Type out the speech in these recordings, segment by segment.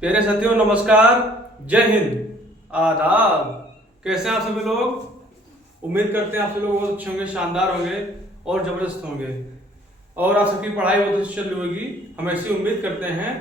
प्यारे साथियों नमस्कार, जय हिंद, आदाब। कैसे हैं आप सभी लोग? उम्मीद करते हैं आप सभी लोग बहुत अच्छे होंगे, शानदार होंगे और जबरदस्त होंगे और आप सबकी पढ़ाई बहुत अच्छी चल रही होगी, हम ऐसी उम्मीद करते हैं।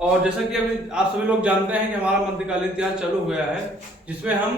और जैसा कि अभी आप सभी लोग जानते हैं कि हमारा मध्यकालीन इतिहास चालू हो गया है, जिसमें हम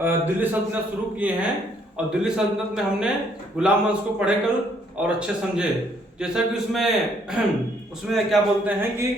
दिल्ली सल्तनत शुरू किए हैं और दिल्ली सल्तनत में हमने गुलाम वंश को पढ़े कल और अच्छे समझे। जैसा कि उसमें उसमें क्या बोलते हैं कि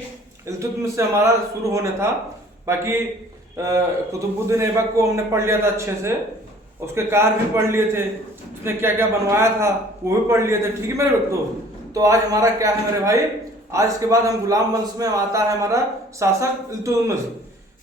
इल्तुतमिश से हमारा शुरू होना था। बाकी कुतुबुद्दीन ऐबक को हमने पढ़ लिया था अच्छे से, उसके कार्य भी पढ़ लिए थे, उसने क्या क्या बनवाया था वो भी पढ़ लिए थे। ठीक है मेरे दोस्त, तो आज हमारा क्या है मेरे भाई, आज इसके बाद हम गुलाम वंश में आता है हमारा शासक इल्तुतमिश।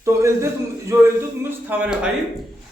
तो इल्तुतमिश था मेरे भाई,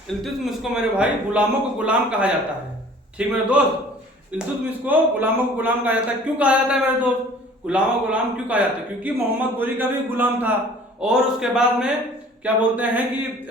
इल्तुतमिश को मेरे भाई गुलामों को गुलाम कहा जाता है। ठीक मेरे दोस्त, इल्तुतमिश को गुलामों को गुलाम कहा जाता है। क्यों कहा जाता है मेरे दोस्त, गुलामों को गुलाम क्यों कहा जाता है? क्योंकि मोहम्मद गोरी का भी गुलाम था और उसके बाद में क्या बोलते हैं कि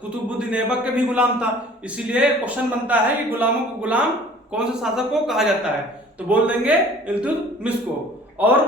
कुतुबुद्दीन ऐबक के भी गुलाम था। इसीलिए क्वेश्चन बनता है कि गुलामों को गुलाम कौन से शासक को कहा जाता है, तो बोल देंगे इल्तुतमिश को। और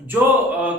जो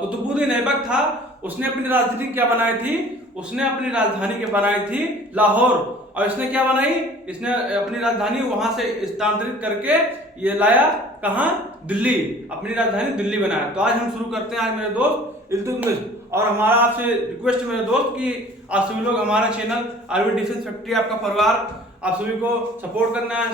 कुतुबुद्दीन ऐबक था उसने अपनी राजधानी क्या बनाई थी, उसने अपनी राजधानी क्या बनाई थी, लाहौर। और इसने क्या बनाई, इसने अपनी राजधानी वहां से स्थानांतरित करके ये लाया कहां, दिल्ली, अपनी राजधानी दिल्ली बनाया। तो आज हम शुरू करते हैं आज मेरे दोस्त इल्तुतमिश। और हमारा आपसे रिक्वेस्ट मेरे दोस्त कि आप सभी लोग हमारा चैनल आरवी डिफेंस फैक्ट्री आपका परिवार, आप सभी को सपोर्ट करना है,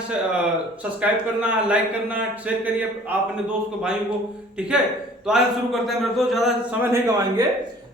सब्सक्राइब करना है, लाइक करना है, शेयर करिए आप अपने दोस्त को, भाई को। ठीक है, तो आज हम शुरू करते हैं मेरे दोस्त, ज्यादा समय नहीं गवाएंगे।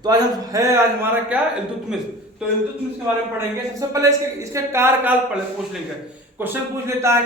तो आज हम है आज हमारा क्या, इल्तुतमिश। तो इल्तुतमिश के बारे में पढ़ेंगे। सबसे पहले इसके कार्यकाल पूछ लेंगे। क्वेश्चन पूछ लेता है,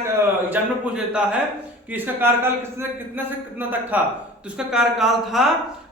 एग्जाम में पूछ लेता है कि इसका कार्यकाल कितने से कितना तक था। तो इसका कार्यकाल था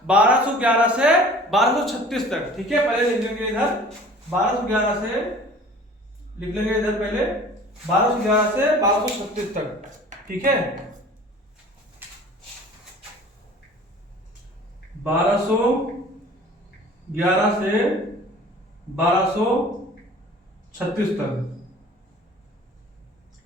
1211 से 1236 तक। ठीक है, पहले लिख लेंगे इधर 1211 से, लिख लेंगे इधर पहले 1211 से 1236 तक। ठीक है, 1211 से 1236 तक।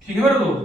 ठीक है मेरे दोस्त,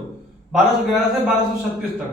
1211 से 1236 तक।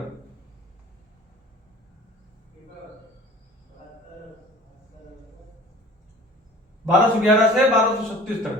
बारह सौ ग्यारह से 1236 तक।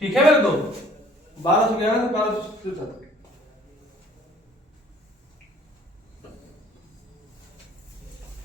ठीक है मेरे दोस्त, 1211 से 1236 तक।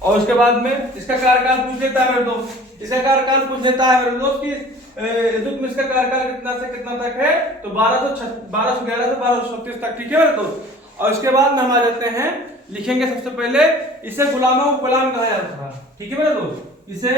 और उसके बाद में इसका कार्यकाल पूछ लेता है मेरे दोस्त, इसका कार्यकाल पूछ लेता है मेरे दोस्त कि इल्तुतमिश का कार्यकाल कितना से कितना तक है। तो 1211 से 1236 तक। ठीक है मेरे दोस्त, और उसके बाद में हम आ जाते हैं, लिखेंगे सबसे पहले इसे गुलामों को गुलाम कहा जाता था। ठीक है मेरे दोस्त, इसे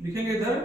लिखेंगे इधर,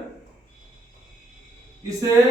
इसे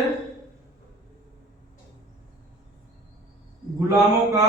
गुलामों का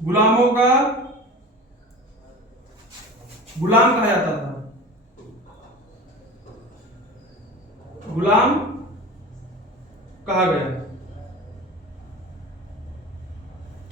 गुलाम कहा जाता था, गुलाम कहा गया।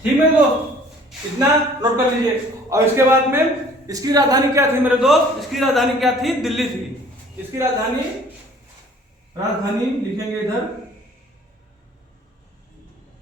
ठीक है दोस्त, इतना नोट कर लीजिए। और इसके बाद में इसकी राजधानी क्या थी मेरे दोस्त, इसकी राजधानी क्या थी, दिल्ली थी। इसकी राजधानी लिखेंगे इधर,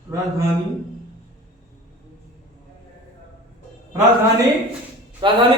राजधानी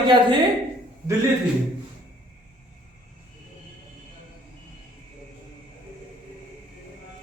क्या थी, दिल्ली थी।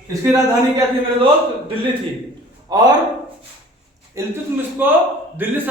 इसकी राजधानी क्या थी मेरे दोस्त, दिल्ली थी। और इल्तुतमिश को दिल्ली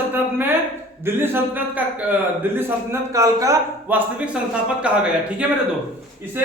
सल्तनत काल का वास्तविक संस्थापक कहा गया। ठीक है मेरे दोस्त, इसे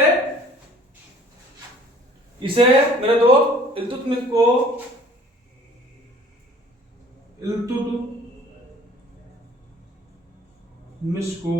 मेरे दोस्त इल्तुतमिश को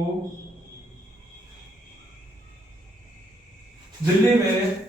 दिल्ली में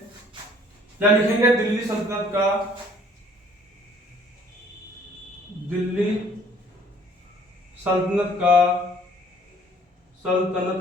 क्या लिखेंगे, दिल्ली सल्तनत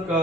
का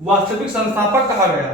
वास्तविक संस्थापक कहा गया।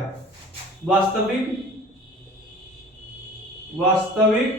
वास्तविक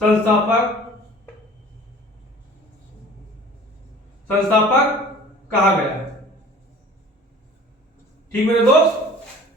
संस्थापक कहा गया। ठीक मेरे दोस्त,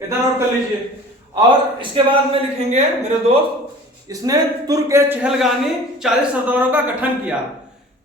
इतना नोट कर लीजिए। और इसके बाद में लिखेंगे मेरे दोस्त, इसने तुर्क चहलगानी 40 सरदारों का गठन किया।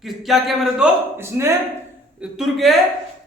क्या किया मेरे दोस्त, इसने तुर्क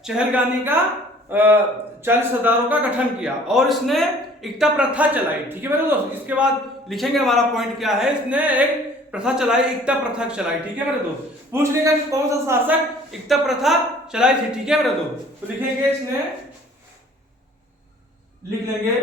चहलगानी का 40 सरदारों का गठन किया और इसने एकता प्रथा चलाई। ठीक है मेरे दोस्त, इसके बाद लिखेंगे हमारा पॉइंट क्या है, इसने एक प्रथा चलाई, एकता प्रथा चलाई। ठीक है मेरे दोस्त, पूछ लेगा कि कौन सा शासक एकता प्रथा चलाई थी। ठीक है मेरे दोस्त, तो लिखेंगे इसने, लिख लेंगे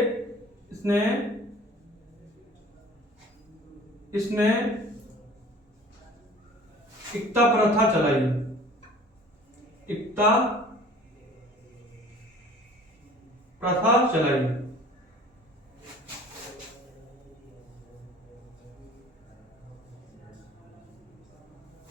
इसने एकता प्रथा चलाई, एकता प्रथा चलाई।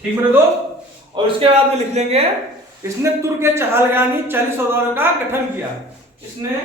ठीक मेरे दोस्त, और इसके बाद में लिख लेंगे इसने तुर्क चहलगानी 40 सरदारों का गठन किया। इसने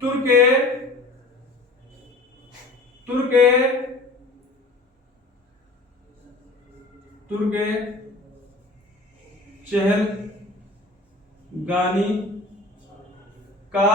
तुर्क चहलगानी का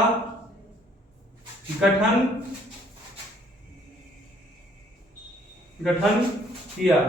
गठन किया।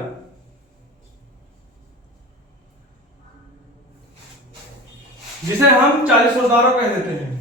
जिसे हम 40 सरदारों कह देते हैं।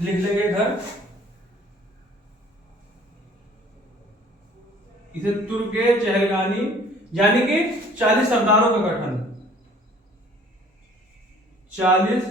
लिख लेंगे इधर, इसे तुर्क चहलगानी यानी कि 40 सरदारों का गठन, 40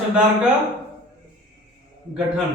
सरदार का गठन।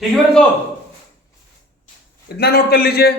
ठीक है मेरे दोस्त, इतना नोट कर लीजिए।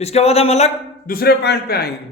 इसके बाद हम अलग दूसरे पॉइंट पे आएंगे।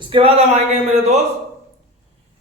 इसके बाद हम आएंगे मेरे दोस्त,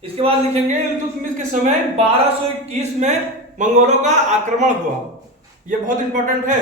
इसके बाद लिखेंगे इल्तुतमिश के समय 1221 में मंगोलों का आक्रमण हुआ। ये बहुत इंपॉर्टेंट है,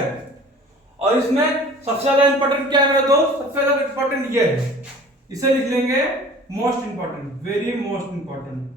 और इसमें सबसे ज्यादा इंपॉर्टेंट क्या है मेरे दोस्त, सबसे ज्यादा इंपॉर्टेंट ये है, इसे लिख लेंगे most important, very most important.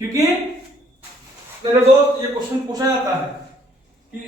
क्योंकि मेरे दोस्त ये क्वेश्चन पूछा जाता है कि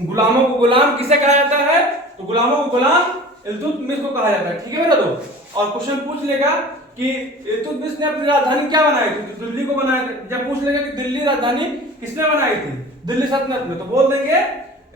गुलामों को गुलाम किसे कहा जाता है, तो गुलामों को गुलाम इल्तुतमिश को कहा जाता है। ठीक है मेरे दोस्त, और क्वेश्चन पूछ लेगा कि इल्तुतमिश ने अपनी राजधानी क्या बनाई थी, तो दिल्ली को बनाया था। जब पूछ लेगा कि दिल्ली राजधानी किसने बनाई थी, दिल्ली सल्तनत में, तो बोल देंगे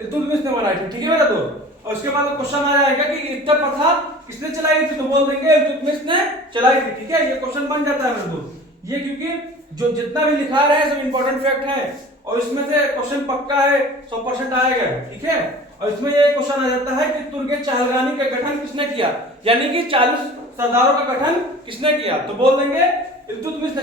इल्तुतमिश ने बनाई थी। ठीक है मेरे दोस्त, और उसके बाद क्वेश्चन आ जाएगा कि एकता प्रथा किसने चलाई थी, तो बोल देंगे इल्तुतमिश ने चलाई थी। ठीक है, ये क्वेश्चन बन जाता है मेरे दोस्त। ये क्योंकि जो जितना भी लिखा रहे हैं सब इंपॉर्टेंट फैक्ट है, और इसमें से क्वेश्चन पक्का है, 100% आएगा। ठीक है, और इसमें ये क्वेश्चन आ जाता है कि तुर्क चहलगानी का गठन किसने किया, यानी कि 40 सरदारों का गठन किसने किया, तो बोल देंगे इल्तुतमिश ने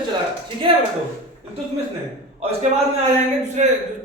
चलाया। ठीक है दोस्तों, इल्तुतमिश ने। और इसके बाद में आ जाएंगे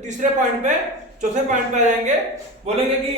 तीसरे पॉइंट पे, चौथे पॉइंट पे आ जाएंगे, बोलेंगे कि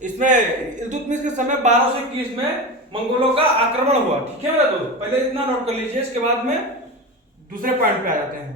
इसमें इल्तुतमिश के समय 1221 में मंगोलों का आक्रमण हुआ। ठीक है मेरा दोस्त, पहले इतना नोट कर लीजिए, इसके बाद में दूसरे पॉइंट पे आ जाते हैं।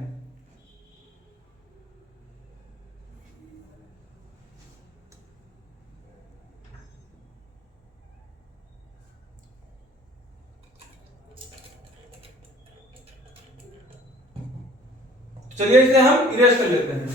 चलिए इसे हम इरेज कर लेते हैं।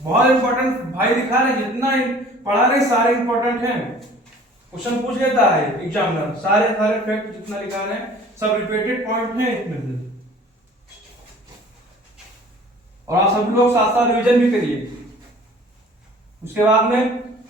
बहुत इंपॉर्टेंट भाई दिखा रहे, जितना पढ़ा रहे सारे इंपॉर्टेंट हैं। क्वेश्चन पूछ लेता है एग्जामिनर, सारे फैक्ट जितना लिखा रहे हैं सब रिपीटेड पॉइंट हैं इसमें से, और आप सब लोग साथ साथ रिवीजन भी करिए। उसके बाद में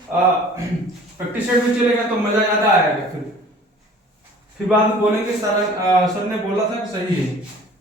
प्रैक्टिस सेट भी चलेगा तो मजा ज्यादा आएगा। फिर बाद में बोलेंगे सर ने बोला था कि सही है,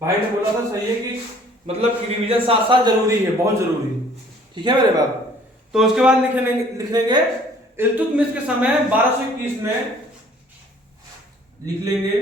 भाई ने बोला था सही है, कि मतलब कि रिवीजन साथ साथ जरूरी है, बहुत जरूरी है। ठीक है मेरे बात। तो उसके बाद लिख लेंगे इल्तुतमिश के समय 1221 में, लिख लेंगे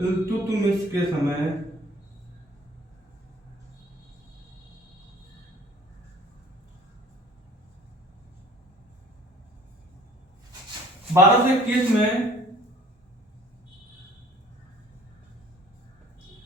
इल्तुतमिश के समय 1221 में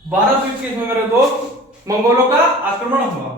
1221 में मेरे दोस्त मंगोलों का आक्रमण हुआ।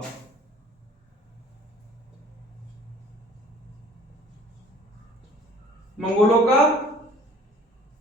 मंगोलों का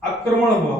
आक्रमण हुआ।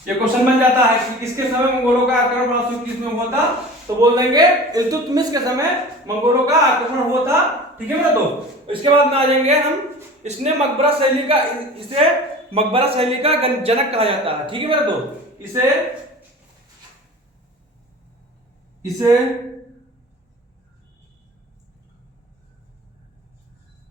ये क्वेश्चन बन जाता है कि किसके समय मंगोलों का आक्रमण 1221 में हुआ था, तो बोल देंगे इल्तुतमिश के समय मंगोलों का आक्रमण हुआ था। ठीक है मेरे दोस्त। इसके बाद में आ जाएंगे हम, इसने मकबरा शैली का, इसे मकबरा शैली का जनक कहा जाता है। ठीक है मेरे दोस्त। इसे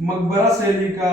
मकबरा शैली का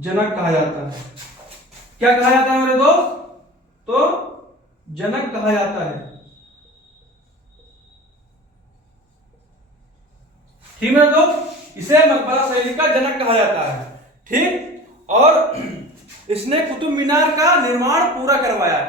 जनक कहा जाता है। क्या कहा जाता है मेरे दोस्त? तो जनक कहा जाता है। ठीक है दोस्त, इसे मकबरा शैली का जनक कहा जाता है। ठीक, और इसने कुतुब मीनार का निर्माण पूरा करवाया।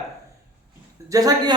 जैसा कि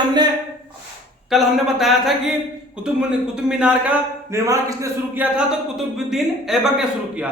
कल हमने बताया था कि कुतुब मीनार का निर्माण किसने शुरू किया था, तो कुतुबुद्दीन ऐबक ने शुरू किया।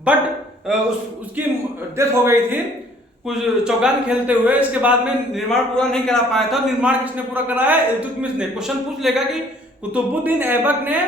बट उसकी डेथ हो गई थी कुछ चौगान खेलते हुए। इसके बाद में निर्माण पूरा नहीं करा पाया था। निर्माण किसने पूरा कराया? इल्तुतमिश ने। क्वेश्चन पूछ लेगा कि कुतुबुद्दीन ऐबक ने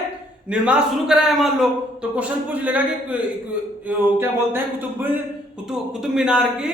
निर्माण शुरू कराया मान लो, तो क्वेश्चन पूछ लेगा कि क्या बोलते हैं कुतुब मीनार की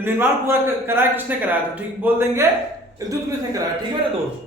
निर्माण पूरा कराया किसने कराया? तो ठीक बोल देंगे इल्तुतमिश ने कराया। ठीक है मेरे दोस्त,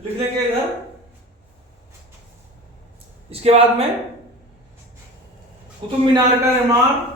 लिख लेंगे इधर। इसके बाद में कुतुब मीनार का निर्माण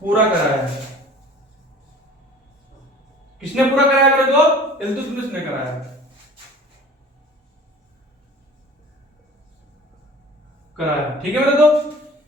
पूरा कराया है। किसने पूरा कराया मेरे दोस्त? इल्तुतमिश ने कराया। ठीक है मेरे दोस्त,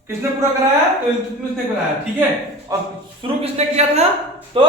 किसने पूरा कराया? तो इल्तुतमिश ने कराया। ठीक है, और शुरू किसने किया था? तो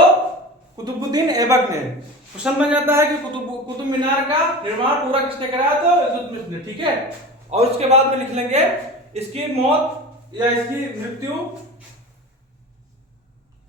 कुतुबुद्दीन ऐबक ने। क्वेश्चन बन जाता है कि कुतुब मीनार का निर्माण पूरा किसने कराया? तो इल्तुतमिश ने। ठीक है, और उसके बाद में लिख लेंगे इसकी मौत या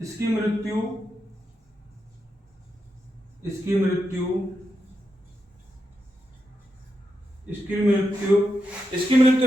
इसकी मृत्यु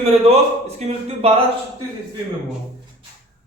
मेरे दोस्त, इसकी मृत्यु 1236 ईस्वी में हुआ।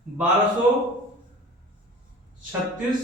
1236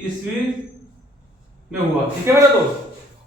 ईस्वी में हुआ। ठीक है मेरे दोस्त,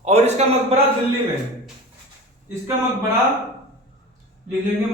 और इसका मकबरा दिल्ली में। इसका मकबरा लिख लेंगे,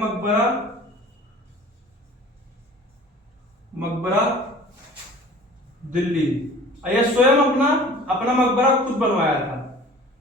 मकबरा दिल्ली। यह स्वयं अपना मकबरा खुद बनवाया था,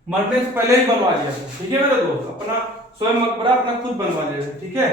मरने से पहले ही बनवा लिया था। ठीक है मेरे दोस्त, अपना स्वयं मकबरा अपना खुद बनवा लिया था। ठीक है,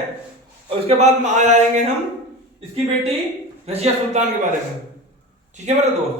और उसके बाद में आ जाएंगे हम इसकी बेटी रजिया सुल्तान के बारे में। ठीक है मेरे दोस्त,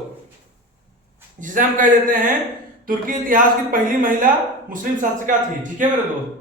जिसे हम कह देते हैं तुर्की इतिहास की पहली महिला मुस्लिम शासिका थी। ठीक है मेरे दोस्त,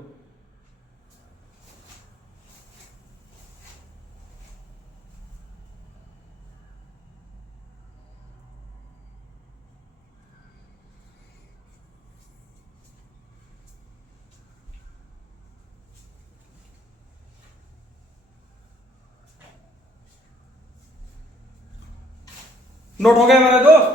नोट हो गया मेरे दोस्त?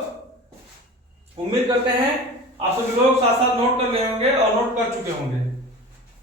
उम्मीद करते हैं आप सभी लोग साथ साथ नोट कर रहे होंगे और नोट कर चुके होंगे।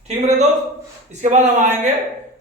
ठीक मेरे दोस्त, इसके बाद हम आएंगे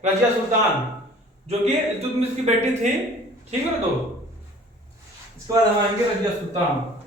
रजिया सुल्तान, जो कि इल्तुतमिश की बेटी थी। ठीक मेरे दोस्त, इसके बाद हम आएंगे रजिया सुल्तान।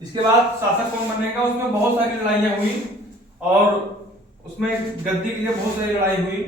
इसके बाद शासक कौन बनेगा, उसमें बहुत सारी लड़ाइयां हुई और उसमें गद्दी के लिए बहुत सारी लड़ाई हुई।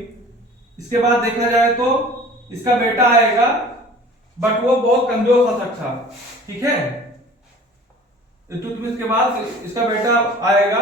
इसके बाद देखा जाए तो इसका बेटा आएगा, बट वो बहुत कमजोर शासक था। ठीक है, इल्तुतमिश के बाद इसका बेटा आएगा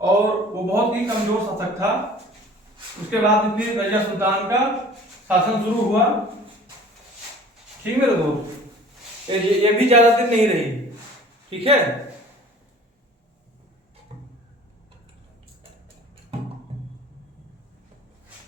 और वो बहुत ही कमजोर शासक था। उसके बाद फिर रजिया सुल्तान का शासन शुरू हुआ। ठीक मेरे दोस्त, ये भी ज्यादा दिन नहीं रही। ठीक है,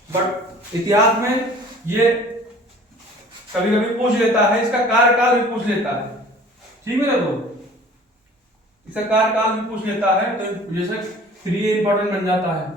बट इतिहास में ये कभी कभी पूछ लेता है, इसका कार्यकाल भी पूछ लेता है। ठीक है ना दोस्त, इसका कार्यकाल भी पूछ लेता है, तो जैसे फिर ये इंपॉर्टेंट बन जाता है,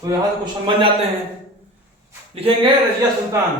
तो यहां से क्वेश्चन बन जाते हैं। लिखेंगे रजिया सुल्तान,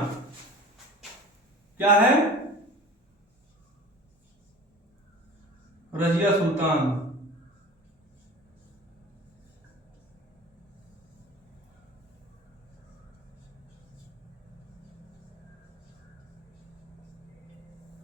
क्या है, रजिया सुल्तान।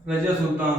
रजिया सुल्तान,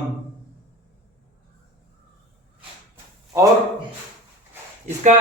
और इसका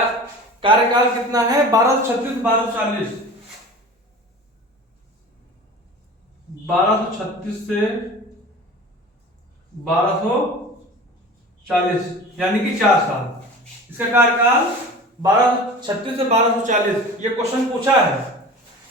कार्यकाल कितना है, 1236 1240, 1236 से 1240, यानी कि 4 साल। इसका कार्यकाल 1236 से 1240। ये क्वेश्चन पूछा है,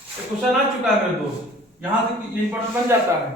ये क्वेश्चन आ चुका है मेरे दोस्त, यहां से ये इंपॉर्टेंट बन जाता है।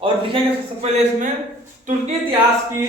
और लिखेंगे सबसे पहले इसमें तुर्की इतिहास की,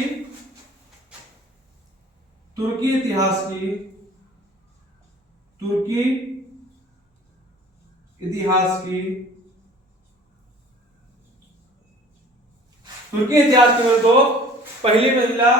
तुर्की इतिहास की, तुर्की इतिहास की, तुर्की इतिहास की मेरे दोस्त पहली महिला,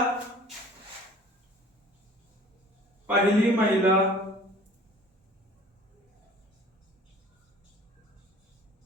पहली महिला,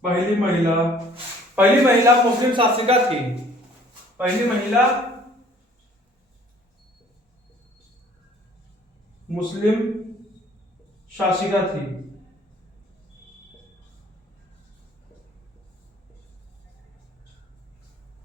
पहली महिला, पहली महिला मुस्लिम शासिका थी, पहली महिला मुस्लिम शासिका थी।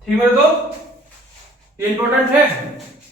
ठीक है दोस्त, ये इंपॉर्टेंट है।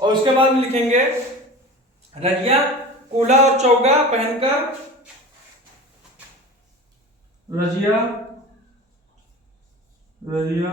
और उसके बाद में लिखेंगे रजिया कूला और चौगा पहनकर, रजिया, रजिया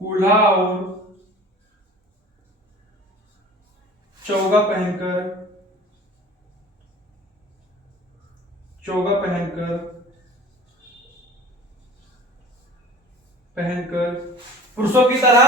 कूल्हा और चौगा पहनकर, चौगा पहनकर, पहनकर पुरुषों की तरह,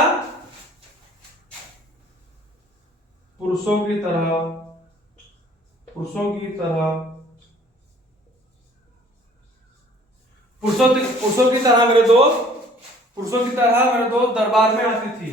पुरुषों की तरह, पुरुषों की तरह, पुरुषों की तरह मेरे दोस्त, पुरुषों की तरह मेरे दोस्त दरबार में आती थी,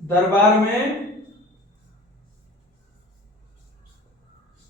दरबार में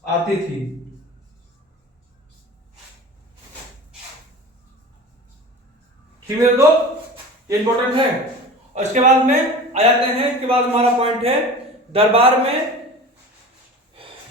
आती थी। ठीक है दोस्त, ये इंपॉर्टेंट है। और इसके बाद में आ जाते हैं, इसके बाद हमारा पॉइंट है दरबार में,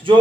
जो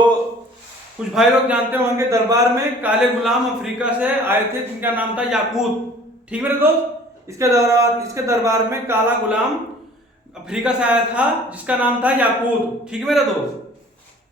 कुछ भाई लोग जानते होंगे, दरबार में काले गुलाम अफ्रीका से आए थे जिनका नाम था याकूत। ठीक है दोस्त, इसके दरबार में काला गुलाम अफ्रीका से आया था जिसका नाम था याकूत। ठीक है मेरे दोस्त,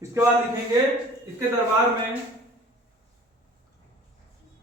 इसके बाद लिखेंगे इसके दरबार में,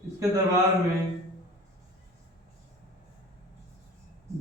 इसके दरबार में,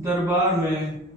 दरबार में,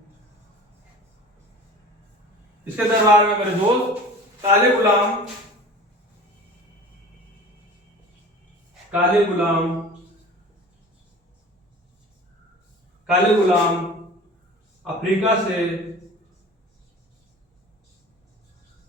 इसके दरबार में मेरे दोस्त काले गुलाम, काले गुलाम, काले गुलाम अफ्रीका से,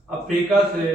अफ्रीका से,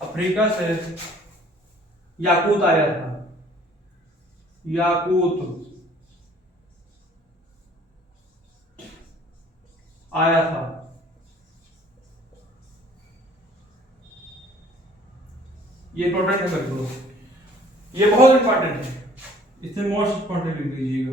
अफ्रीका से याकूत आया था, याकूत आया था। ये इंपॉर्टेंट है मेरे दोस्त, ये बहुत इंपॉर्टेंट है, इसमें मोस्ट इंपॉर्टेंट लिख लीजिएगा।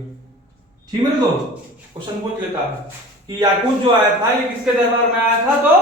ठीक है मेरे दोस्त, क्वेश्चन पूछ लेता है कि याकूत जो आया था ये किसके दरबार में आया था, तो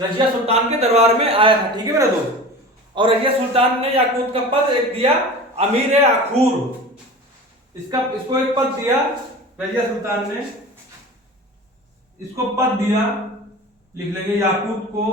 रजिया सुल्तान के दरबार में आया था। ठीक है मेरे दोस्त, और रजिया सुल्तान ने याकूत का पद एक दिया अमीर आखूर, इसको एक पद दिया, रजिया सुल्तान ने इसको पद दिया, लिख लेंगे याकूत को,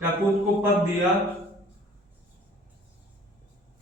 याकूत को पद दिया,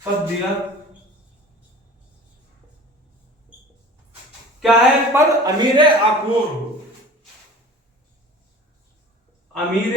पद दिया। क्या है पद, अमीर आखूर, अमीर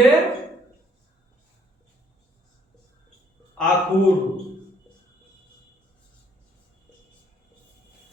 आखूर।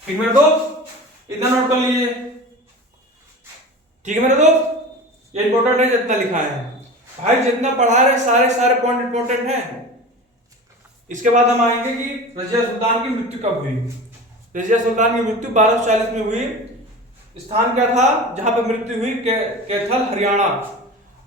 ठीक है मेरे दोस्त, इतना नोट कर लीजिए। ठीक है मेरे दोस्त, ये इंपॉर्टेंट है जितना लिखा है। भाई जितना पढ़ा रहे सारे सारे पॉइंट इंपॉर्टेंट हैं। इसके बाद हम आएंगे कि रजिया सुल्तान की मृत्यु कब हुई। रजिया सुल्तान की मृत्यु 1240 में हुई। स्थान क्या था जहां पर मृत्यु हुई? कैथल हरियाणा।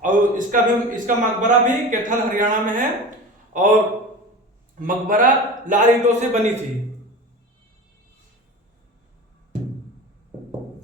और इसका मकबरा भी कैथल हरियाणा में है। और मकबरा लाल ईंटों से बनी थी।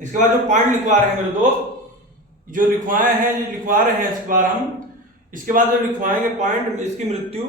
इसके बाद जो पॉइंट लिखवा रहे हैं मेरे दोस्त, जो लिखवाए हैं जो लिखवा रहे हैं इसके बाद हम इसके बाद जो लिखवाएंगे पॉइंट, इसकी मृत्यु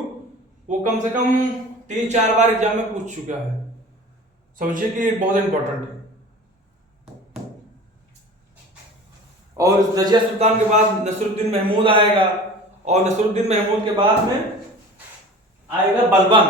वो कम से कम 3-4 बार एग्जाम में पूछ चुका है। समझिए कि बहुत इंपॉर्टेंट है। और रजिया सुल्तान के बाद नसरुद्दीन महमूद आएगा। और नसरुद्दीन महमूद के बाद में आएगा बलबन।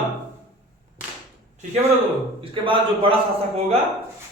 ठीक है मेरे दोस्त। इसके बाद जो बड़ा शासक होगा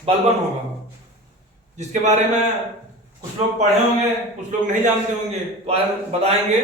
बलबन होगा, जिसके बारे में कुछ लोग पढ़े होंगे, कुछ लोग नहीं जानते होंगे, तो आज हम बताएंगे।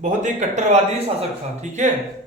बहुत ही कट्टरवादी शासक था। ठीक है।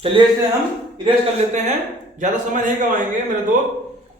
चलिए इसे हम इरेज कर लेते हैं, ज्यादा समय नहीं गवाएंगे मेरे दोस्त,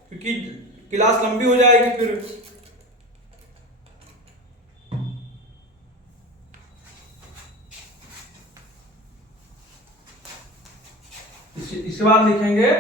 क्योंकि क्लास लंबी हो जाएगी फिर। इसके बाद लिखेंगे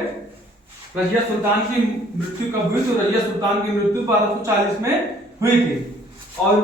रजिया सुल्तान की मृत्यु कब हुई। तो रजिया सुल्तान की मृत्यु 1240 में हुई थी। और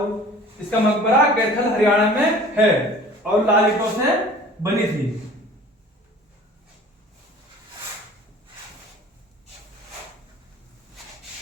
इसका मकबरा कैथल हरियाणा में है और लाल ईंटों से बनी थी।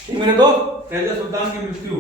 ठीक मेरे दोस्त। रजिया सुल्तान की मृत्यु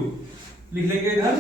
लिख लेंगे इधर।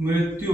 मृत्यु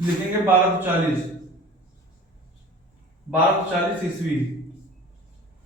लिखेंगे 1240 ईस्वी।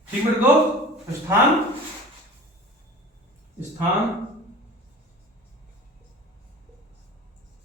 ठीक मेरे दोस्त। स्थान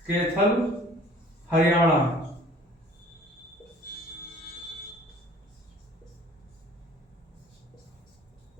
कैथल हरियाणा।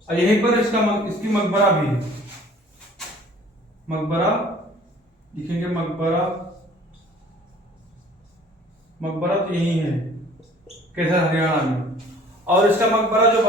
और यहीं पर इसकी मकबरा भी है। मकबरा लिखेंगे। मकबरा तो यही है कैथल हरियाणा में। और इसका मकबरा जो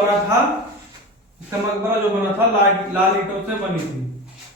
बना था लाल ईंटों से बनी थी।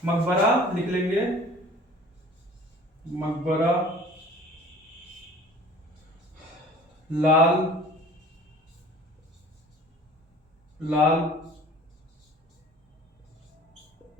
मकबरा लिख लेंगे। मकबरा लाल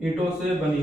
ईंटों से बनी।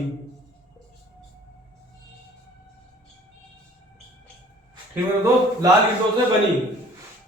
ठीक मेरे दोस्त। लाल ईंटों से बनी।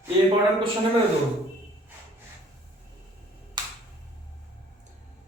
ये इंपॉर्टेंट क्वेश्चन है मेरे दोस्त।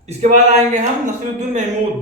इसके बाद आएंगे हम नसीरुद्दीन महमूद।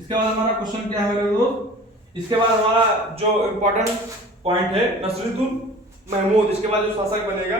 इसके बाद हमारा क्वेश्चन क्या है मेरे दोस्त? इसके बाद हमारा जो इंपॉर्टेंट पॉइंट है नसीरुद्दीन महमूद। इसके बाद जो शासक बनेगा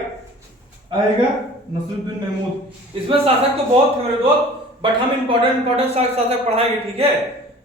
आएगा नसीरुद्दीन महमूद। इसमें शासक तो बहुत थे मेरे दोस्त, बट हम इंपॉर्टेंट शासक पढ़ाएंगे। ठीक है।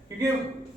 क्योंकि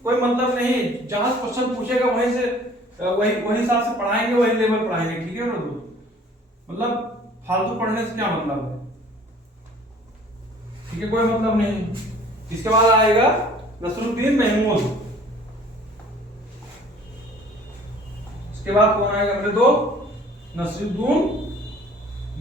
कोई मतलब नहीं, जहां क्वेश्चन पूछेगा वहीं से वही हिसाब से पढ़ाएंगे, वही लेवल पढ़ाएंगे। ठीक है मेरे दोस्त। मतलब फालतू पढ़ने से क्या मतलब है? ठीक है, कोई मतलब नहीं। इसके बाद आएगा नसरुद्दीन महमूद। इसके बाद कौन आएगा मेरे दोस्त? नसरुद्दीन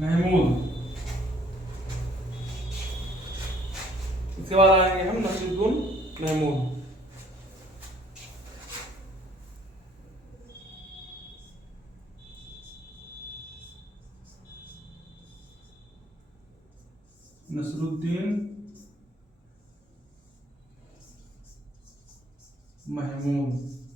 महमूद। इसके बाद आएंगे हम नसरुद्दीन महमूद। नसरुद्दीन महमूद।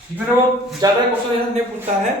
ठीक है। वो ज्यादा क्वेश्चन ऐसा नहीं पूछता है,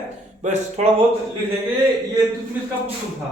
बस थोड़ा बहुत लिख लेंगे। ये इल्तुतमिश का पुत्र था।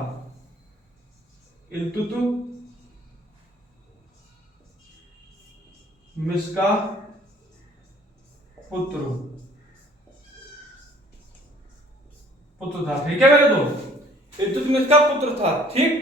इल्तुतमिश का पुत्र था। ठीक है मेरे दोस्त। इल्तुतमिश का पुत्र था। ठीक।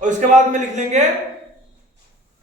और इसके बाद में लिख लेंगे,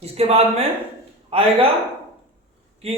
इसके बाद में आएगा कि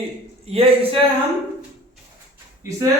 इसे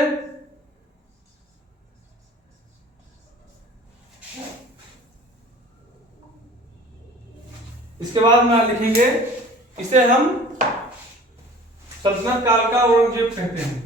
इसके बाद में लिखेंगे, इसे हम सल्तनत काल का औरंगजेब कहते हैं।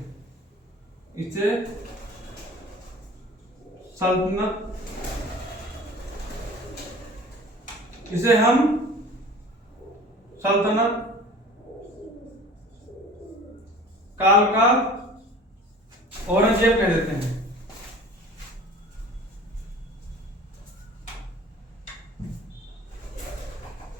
इसे सल्तनत, इसे हम सल्तनत काल का औरंगजेब कह देते हैं।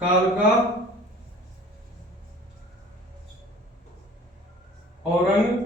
काल का औरंगजेब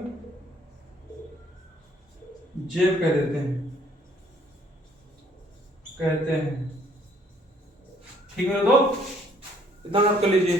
कह देते हैं, ठीक है। तो इतना नोट कर लीजिए।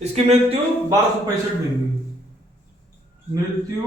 इसकी मृत्यु 1265 में हुई, मृत्यु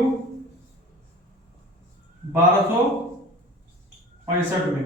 1265 में,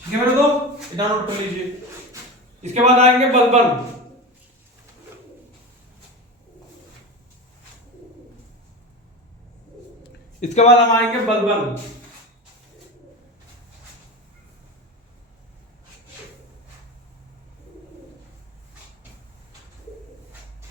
ठीक है मेरे दोस्त, इतना नोट कर लीजिए। इसके बाद आएंगे बलबन। इसके बाद हम आएंगे बलबन।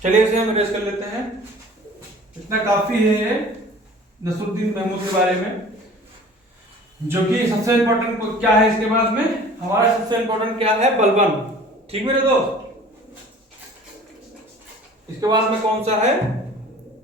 चलिए इसे हम रेस कर लेते हैं। इतना काफी है ये नसरुद्दीन महमूद के बारे में, जो कि सबसे इंपॉर्टेंट क्या है इसके बाद में, हमारा सबसे इंपॉर्टेंट क्या है, बलबन, ठीक मेरे दोस्त। इसके बाद में कौन सा है,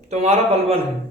तो हमारा बलबन है।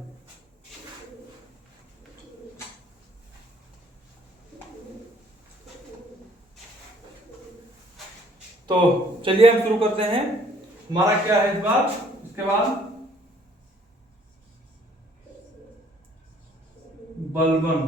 तो चलिए हम शुरू करते हैं। हमारा क्या है इस बार, इसके बाद बलबन।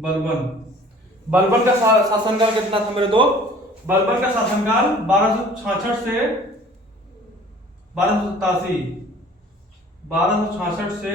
बलबन, बलबन का शासनकाल कितना था मेरे दोस्त? बलबन का शासनकाल 1266 से 1287, 1266 से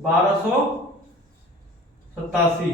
1287,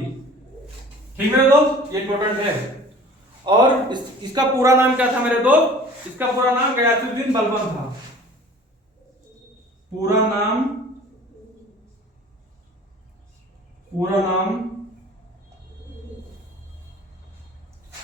ठीक मेरे दोस्त, ये इंपॉर्टेंट है। और इसका पूरा नाम क्या था मेरे दोस्त? इसका पूरा नाम गयासुद्दीन बलबन था। पूरा नाम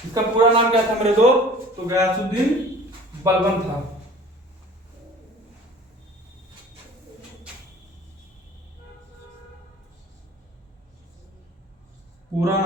इसका पूरा नाम क्या था मेरे दोस्त? तो गयासुद्दीन बलबन था। पूरा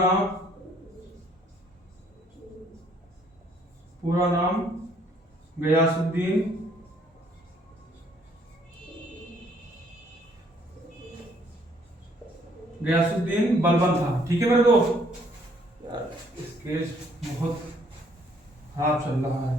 नाम गयासुद्दीन बलबन था, ठीक है मेरे दोस्त। यार स्केच बहुत खराब चल रहा है।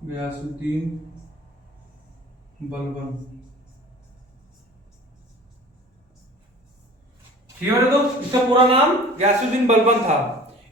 गयासुद्दीन बलबन, ठीक है दोस्त। इसका पूरा नाम गयासुद्दीन बलबन था।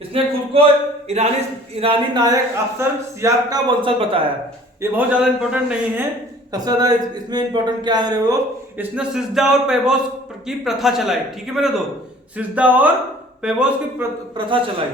इसने खुद को ईरानी नायक अफसर सियाक का वंशज बताया। ये बहुत ज्यादा इंपॉर्टेंट नहीं है। सबसे ज्यादा इसमें इंपॉर्टेंट क्या है मेरे दोस्त? इसने सिजदा और पैबोस की प्रथा चलाई, ठीक है मेरे दोस्त, सिजदा और पैबोस की प्रथा चलाई।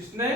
इसने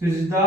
सिजदा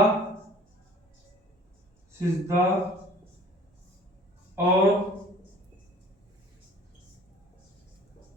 और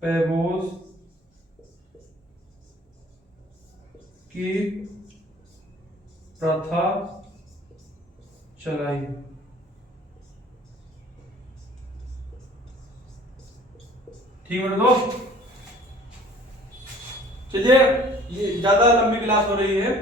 पैबोस की प्रथा चलाई, ठीक है दोस्त। चलिए ये ज्यादा लंबी क्लास हो रही है,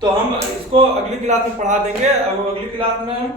तो हम इसको अगली क्लास में पढ़ा देंगे। और अगली क्लास में हम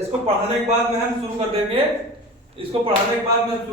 इसको पढ़ाने के बाद में हम शुरू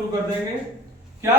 कर देंगे, क्या,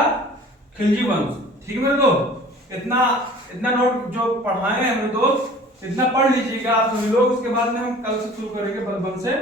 खिलजी वंश, ठीक है मेरे दोस्त। इतना नोट जो पढ़ाए हैं मेरे दोस्त, इतना पढ़ लीजिएगा आप सभी लोग। उसके बाद में हम कल से शुरू करेंगे बलबन से,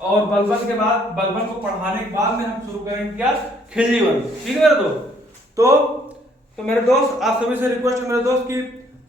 और बलबन के बाद, बलबन को पढ़ाने के बाद में हम शुरू करेंगे क्या, खिलजी वन। ठीक है मेरे दोस्त। तो मेरे दोस्त, आप सभी से रिक्वेस्ट है मेरे दोस्त कि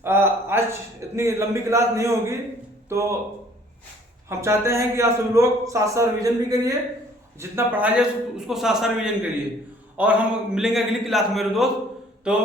आज इतनी लंबी क्लास नहीं होगी, तो हम चाहते हैं कि आप सभी लोग साथ साथ रिवीजन भी करिए, जितना पढ़ा जाए उसको साथ साथ रिवीजन करिए। और हम मिलेंगे अगली क्लास में मेरे दोस्त। तो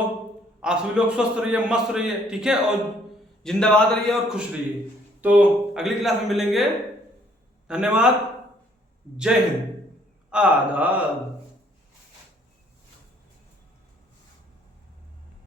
आप सभी लोग स्वस्थ रहिए, मस्त रहिए, ठीक है, और जिंदाबाद रहिए और खुश रहिए। तो अगली क्लास में मिलेंगे। धन्यवाद। जय हिंद। आदाब।